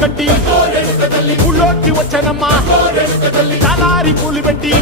కట్టి ఊళ్ళోకి వచ్చానమ్మా చాలారి పూలు పెట్టి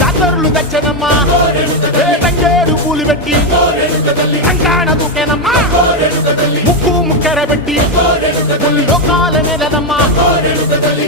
జాతరులు తెచ్చానమ్మా తంగేడు పూలు పెట్టి రంగాణ దూకేనమ్మా ముక్కు ముక్కెర పెట్టి ముల్లోకాల నెలనమ్మా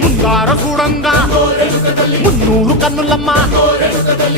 ముందార చూడంగా మున్నూరు కన్నులమ్మా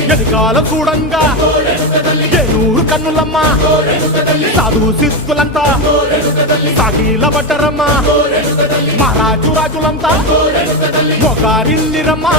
ఎనకాల చూడంగా ఏనూరు కన్నులమ్మా సాధు సిద్ధులంతా సాగిల పట్టరమ్మా మహారాజు రాజులంతా మొగారిల్లిరమ్మా